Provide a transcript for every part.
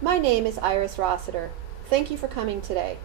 My name is Iris Rossiter. Thank you for coming today.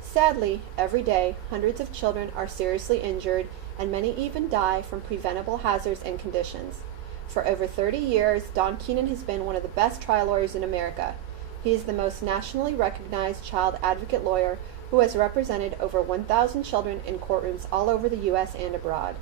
Sadly, every day, hundreds of children are seriously injured and many even die from preventable hazards and conditions. For over 30 years, Don Keenan has been one of the best trial lawyers in America. He is the most nationally recognized child advocate lawyer who has represented over 1,000 children in courtrooms all over the U.S. and abroad.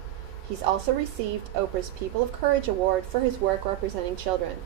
He's also received Oprah's People of Courage Award for his work representing children.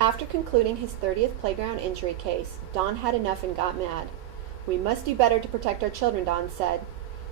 After concluding his 30th playground injury case, Don had enough and got mad. "We must do better to protect our children," Don said.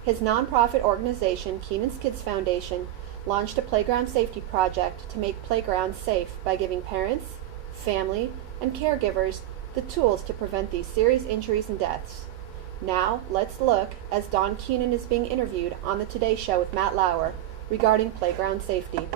His nonprofit organization, Keenan's Kids Foundation, launched a playground safety project to make playgrounds safe by giving parents, family, and caregivers the tools to prevent these serious injuries and deaths. Now, let's look as Don Keenan is being interviewed on the Today Show with Matt Lauer regarding playground safety.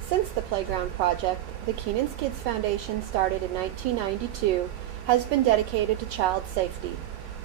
Since the Playground Project, the Keenan's Kids Foundation, started in 1992, has been dedicated to child safety.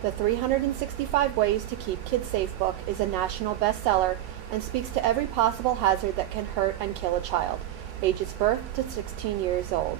The 365 Ways to Keep Kids Safe book is a national bestseller and speaks to every possible hazard that can hurt and kill a child, ages birth to 16 years old.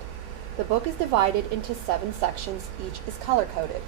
The book is divided into 7 sections, each is color-coded.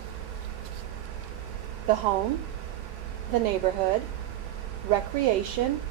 The home, the neighborhood, recreation,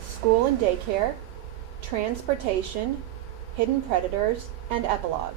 school and daycare, transportation, hidden predators, and epilogue.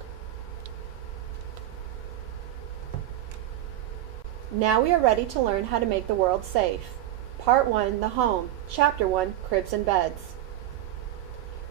Now we are ready to learn how to make the world safe. Part 1, the home. Chapter 1, cribs and beds.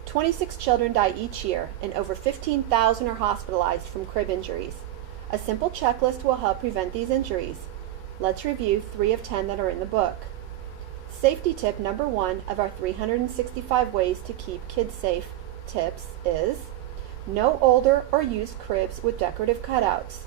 26 children die each year, and over 15,000 are hospitalized from crib injuries. A simple checklist will help prevent these injuries. Let's review 3 of 10 that are in the book. Safety tip number 1 of our 365 Ways to Keep Kids Safe tips is: no older or used cribs with decorative cutouts.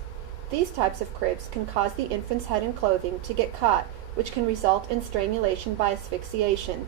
These types of cribs can cause the infant's head and clothing to get caught, which can result in strangulation by asphyxiation.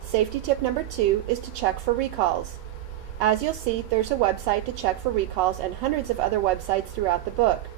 Safety tip number 2 is to check for recalls. As you'll see, there's a website to check for recalls and hundreds of other websites throughout the book.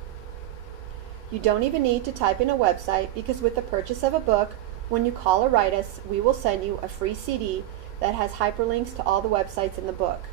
You don't even need to type in a website, because with the purchase of a book, when you call or write us, we will send you a free CD that has hyperlinks to all the websites in the book.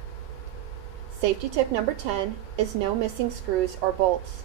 Safety tip number 10 is no missing screws or bolts.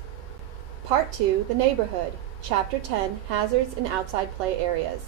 Part 2, the neighborhood. Chapter 10, hazards in outside play areas.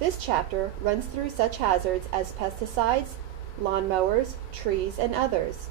This chapter runs through such hazards as pesticides, lawn mowers, trees, and others.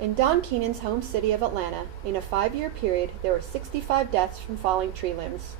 In Don Keenan's home city of Atlanta, in a 5-year period, there were 65 deaths from falling tree limbs.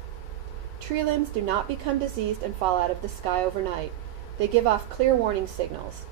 Tree limbs do not become diseased and fall out of the sky overnight. They give off clear warning signals.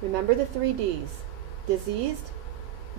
Remember the 3 Ds: diseased,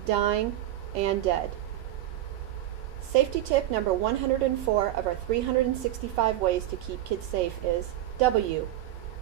dying, and dead. Safety tip number 104 of our 365 Ways to Keep Kids Safe is W.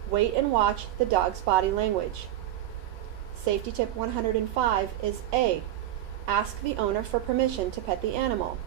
Wait and watch the dog's body language. Safety tip 105 is A. Ask the owner for permission to pet the animal.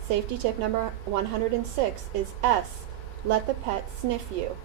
Safety tip number 106 is S. Let the pet sniff you.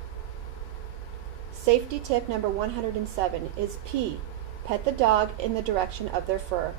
Safety tip number 107 is P. Pet the dog in the direction of their fur.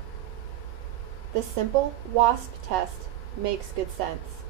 The simple WASP test makes good sense.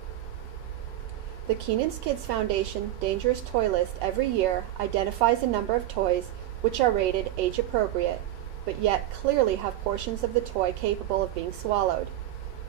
The Keenan's Kids Foundation Dangerous Toy List every year identifies a number of toys which are rated age appropriate, but yet clearly have portions of the toy capable of being swallowed.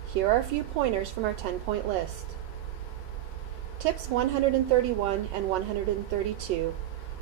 Here are a few pointers from our 10-point list. Tips 131 and 132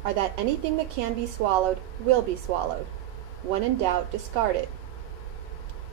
are that anything that can be swallowed will be swallowed. When in doubt, discard it.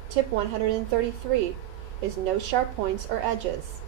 Tip 133 is no sharp points or edges.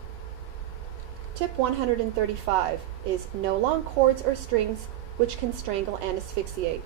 Tip 135 is no long cords or strings which can strangle and asphyxiate.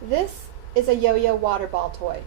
This is a yo-yo water ball toy.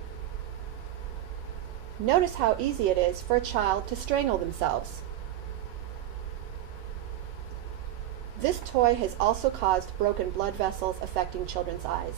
Notice how easy it is for a child to strangle themselves. This toy has also caused broken blood vessels affecting children's eyes.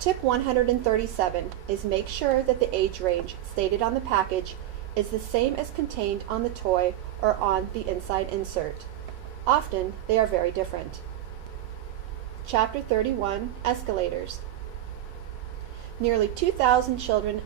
Tip 137 is make sure that the age range stated on the package is the same as contained on the toy or on the inside insert. Often, they are very different. Chapter 31, Escalators. Nearly 2,000 children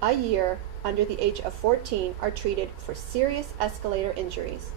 a year under the age of 14 are treated for serious escalator injuries.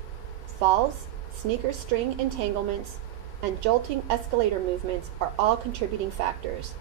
Falls, sneaker string entanglements, and jolting escalator movements are all contributing factors.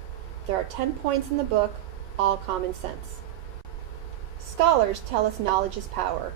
There are 10 points in the book, all common sense. Scholars tell us knowledge is power.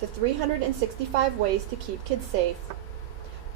The 365 Ways to Keep Kids Safe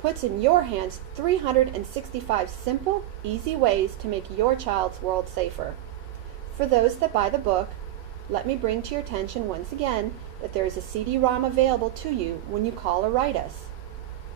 puts in your hands 365 simple, easy ways to make your child's world safer. For those that buy the book, let me bring to your attention once again that there is a CD-ROM available to you when you call or write us.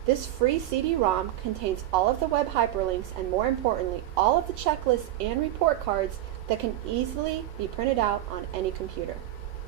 This free CD-ROM contains all of the web hyperlinks and, more importantly, all of the checklists and report cards that can easily be printed out on any computer.